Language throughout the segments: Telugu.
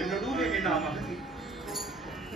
ఎన్నడూ లేని నా మహతి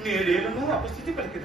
నేనేనో అపస్థితి పలికిన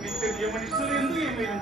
నిత్య నియమనిష్టలు ఎందుకు ఏమైనా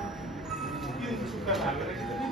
ఇందు సుఖ రాగరహితమే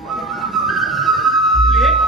లేక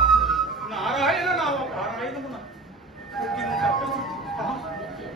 నారాయణ నామ పారాయణమున ఇంత అపస్థితి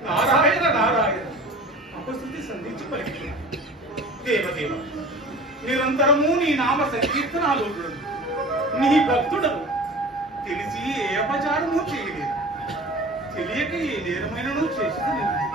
నారాయణ నారాయణ అపస్థితి సంధించి పలికిన దేవదేవ నిరంతరము నీ నామ సంకీర్తనాలు నీ భక్తుడను తెలిసి ఏ అపచారము చేయలేదు తెలియక ఏ నేరమైనను చేసింది నేను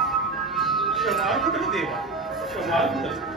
క్షమార్పుటకు దేవ క్షమార్పుటకు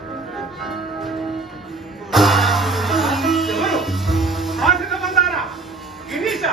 ఎవరు ఆశిత మందారా గిరీశ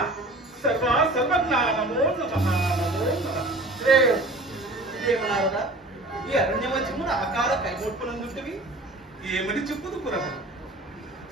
సర్వజ్ఞ నమో నమః నమో నమః ఇదేమన్నారదా ఈ అరణ్యమధ్యమున ఆకార కైమోట్పునందుంటివి ఏమని చెప్పుదు పురహ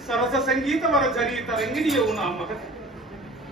సరస సంగీత వర జరీత రంగిణియవు నా మగతి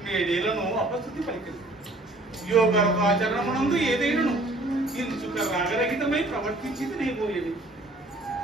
నేడేలను అపస్థితి పలికింది యోగాచరణమునందు ఏదైనను ఇంచుక రాగరహితమై ప్రవర్తించింది నేబోయేది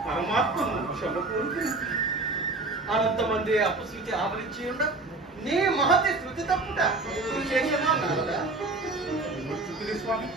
పరమాత్మను క్షమ కోరుతుంది అనంతమంది అపశృతి ఆవరించి ఉండ నీ మహతి శృతి తప్పుట విశేషమా నారదా స్వామి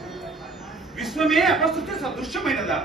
విశ్వమే అపశృతి సదృశ్యమైనదా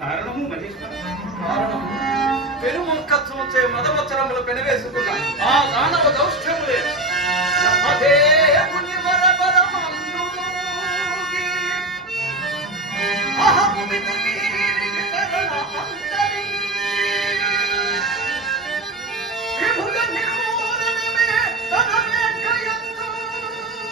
కారణము మహేశ్వర కారణము పెరుముఖత్వం చే మదవచరములు పెనవేసుకున్న ఆ దానవ దౌష్ట్యములే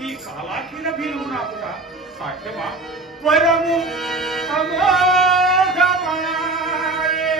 ఈ కాలాఖీల భీలు నాకుట సాధ్యమా వరము అమోఘమాయే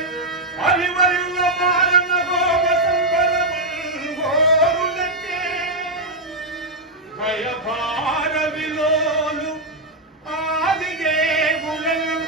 అరివరుల మారణ గోవ సంబరము గోరులకే భయభార విలోలు ఆది దేవులను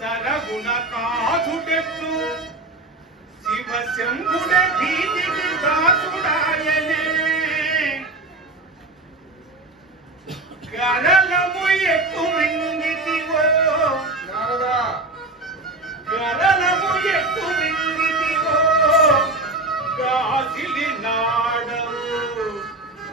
సరగుణ కాచుటెట్లు శివ శంభుడ భీతికి దాసుడాయనే గరళము ఎట్టు మింగితివో నారదా గరళము ఎట్టు మింగితివో కాసిలి నాడవు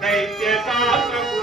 దైత్య తాతకు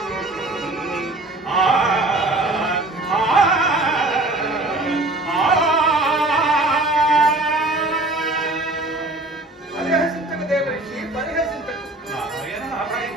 పరిహసించక దేవరిషి పరిహసించకు నారాయణ నారాయణ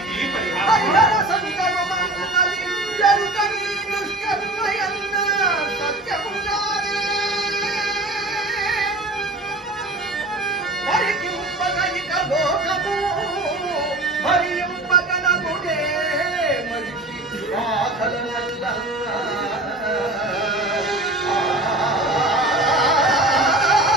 ఇది పరిహారం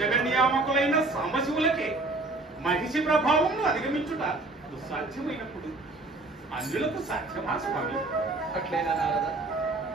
జగన్యామకులైన సాంబశివులకే మహిషి ప్రభావమును అధిగమించుట దుస్సాధ్యమైనప్పుడు అన్యులకు సాధ్యమా స్వామి అట్లైనా నారద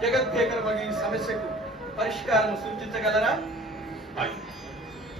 జగద్భేకరమగు ఈ సమస్యకు పరిష్కారం సూచించగలరా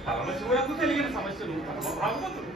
పరమశివులకు తెలియని సమస్యను పరమ భాగవతులు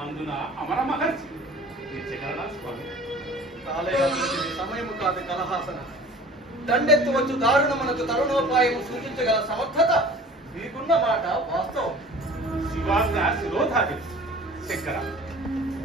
అందున అమర మహర్షి తీర్చగలరా స్వామి కాలయాత్రికి సమయము కాదు కలహాసన దండెత్తవచ్చు దారుణమునకు తరుణోపాయము సూచించగల సమర్థత మీకున్న మాట వాస్తవం శివాజ్ఞ శిరోధాది శంకర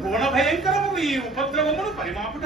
గుణ భయంకరము ఈ ఉపద్రవమును పరిమాపుట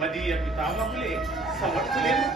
మదీయ పితామహులే సమర్థులేను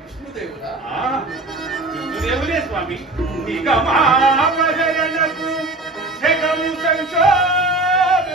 విష్ణుదేవుడా విష్ణుదేవులే స్వామి నిగమాపజయనకు జగము సంశోధ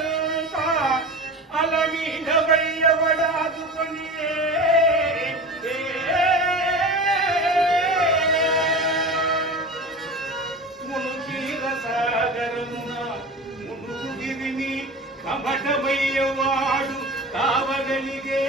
కపటమయ్యవాడు కావగలిగే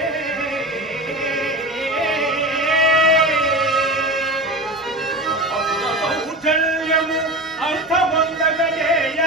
కౌశల్యము అర్థమొందగలేయ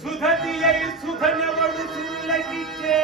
సుధతి అయి సుధనవడు సుల్లకిచ్చే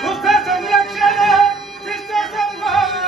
సుఖ సంరక్షణ శిష్ట సంహారణ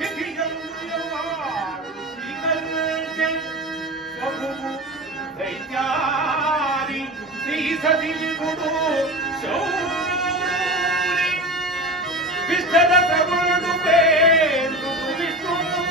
విధియముయవాడు శ్రీకరుణే స్వభువు దైత్యాది శ్రీ సతివిభుడు శౌరి విష్ణద ప్రభుడు పేరుడు విష్ణువు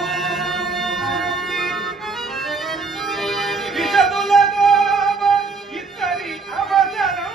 విషములగా ఇద్దరి అవసరం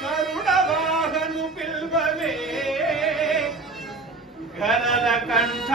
కరుణవాహను పిల్వవే గరల కంఠ